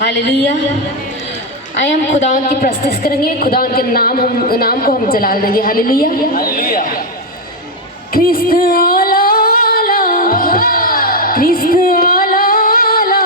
Hallelujah. आइए हम खुदावंद की प्रस्तुति करेंगे, खुदावंद के नाम को हम जलाल देंगे। हालेलुया। ख्रिस्त आला आला, ख्रिस्त आला आला,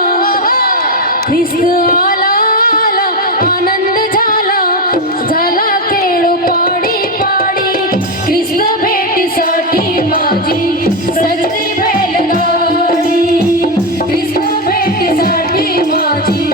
ख्रिस्त आला आला, आनंद झाला झाला खेळो पाडी पाडी, ख्रिस्त भेटीसाठी माझी सजली बैलगाडी, ख्रिस्त भेटीसाठी माझी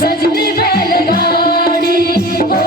सजली बैलगाडी। ओ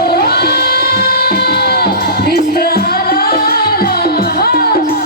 ख्रिस्त आला आला,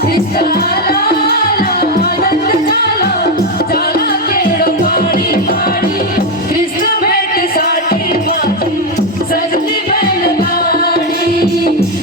ख्रिस्त आला आला, आनंद झाला झाला खेळो पाडी पाडी, ख्रिस्त भेटीसाठी माझी सजली बैलगाडी,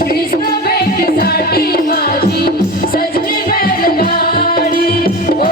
ख्रिस्त भेटीसाठी माझी सजली बैलगाडी। ओ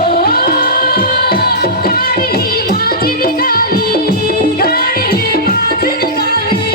गाडी ही माझी निघाली, गाडी ही माझी निघाली,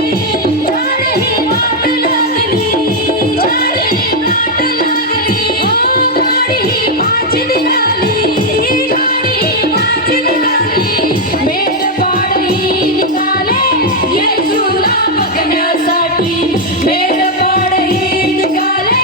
गाडी ही वाट लागली, गाडी ही वाट लागली, ओ गाडी ही माझी निघाली, गाडी ही माझी निघाली, मेढपाळही निघाले येशूला बघण्यासाठी, मेढपाळही निघाले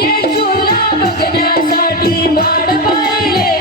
येशूला बघण्यासाठी, वाट पाहिले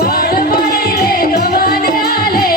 वाट पाहिले गवाने आले,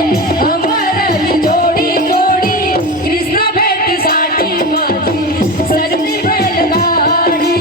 अमरली जोडी जोडी, ख्रिस्त भेटीसाठी माझी सजली बैलगाडी,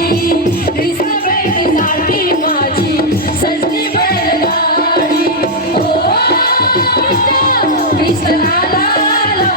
ख्रिस्त भेटीसाठी माझी सजली बैलगाडी। ओ ख्रिस्त आला आला,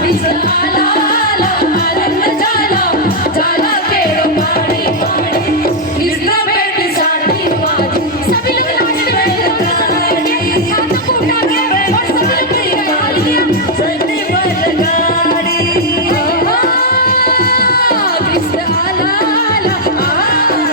ख्रिस्त आला आला, आनंद झाला झाला खेळो पाडी पाडी, ख्रिस्त भेटीसाठी माझी सभी लोग नाचते बैलगाडी, हाथ उठाके और सभी लोग हालेलुया सजली बैलगाडी। ख्रिस्त आला आला,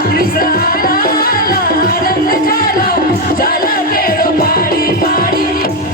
ख्रिस्त आला आला, आनंद झाला झाला खेळो पाडी पाडी,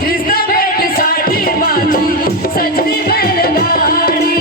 ख्रिस्त भेटीसाठी माझी सजली बैलगाडी,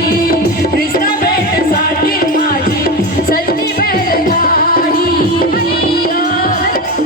ख्रिस्त भेटीसाठी माझी सजली बैलगाडी।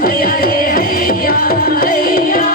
हैया रे हैया, हैया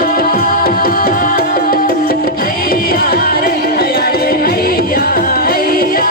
हैया रे हैया रे हैया, हैया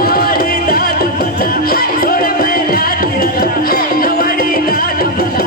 नवाडी दाद मला सोड पहिला तिरला, नवाडी दाद मला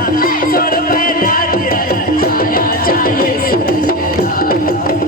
सोड पहिला तिरला, छायाच्या येशूला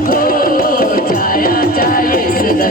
हो, छायाच्या येशूला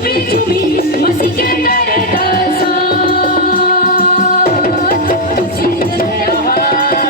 झुमी झुमी मस्ती के करता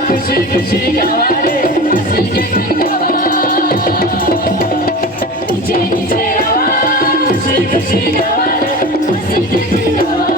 खुशी खुशी गावा रे मस्ती के गावा नीचे नीचे गावा खुशी खुशी गावा रे मस्ती के गावा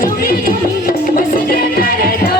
झुमी झुमी मस्ती के करता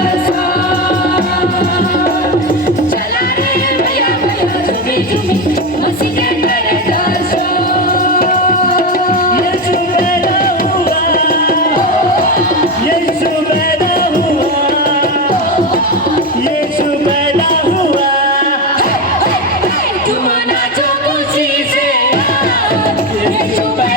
चला रे भैया भैया झुमी झुमी मस्ती के करता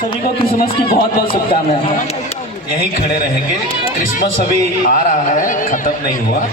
सभी को क्रिसमस की बहुत बहुत शुभकामनाएं। यहीं खड़े रहेंगे, क्रिसमस अभी आ रहा है, खत्म नहीं हुआ।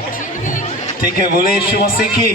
ठीक है, बोले यीशु मसीह की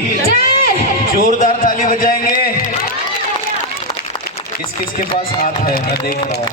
जोरदार ताली बजाएंगे। किस किस के पास हाथ है मैं देख रहा हूँ,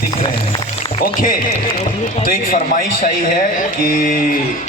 दिख रहे हैं। ओके, तो एक फरमाइश आई है कि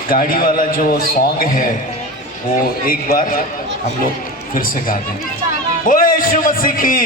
गाड़ी वाला जो सॉन्ग है वो एक बार हम लोग फिर से गा दें। बोले यीशु मसीह की।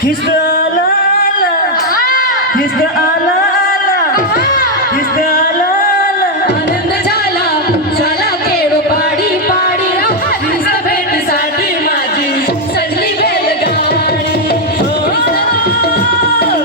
He's the la la, he's the la la, he's the la la. आनंद झाला झाला केळो पाडी पाडी ख्रिस्त भेटीसाठी माझी सजली बैलगाडी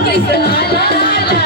ख्रिस्त आला आला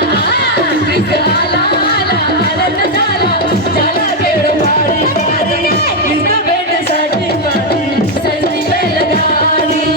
ख्रिस्त आला आला आनंद झाला केळो पाडी पाडी ख्रिस्त भेटीसाठी माझी सजली बैलगाडी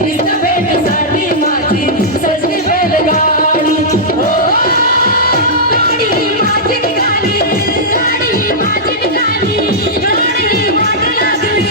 ख्रिस्त भेटीसाठी माझी सजली बैलगाडी हो गाडी माझी निघाली गाडी माझी निघाली गाडी वाट लागली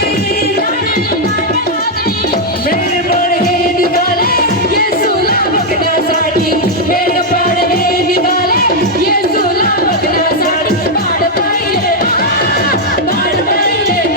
गाडी वाट लागली मेरे बडे निघाले येसूला बघण्यासाठी मेरे बडे निघाले येसूला बघण्यासाठी बाड पाहिले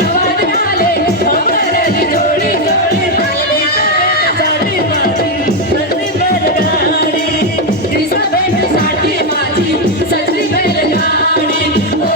नवाद आले अमरली जोडी जोडी साठी माझी सजली बैलगाडी ख्रिस्त भेटीसाठी माझी सजली बैलगाडी ओ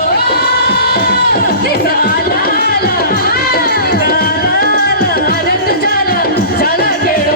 ख्रिस्त आला आला आनंद झाला झाला केळो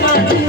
नाच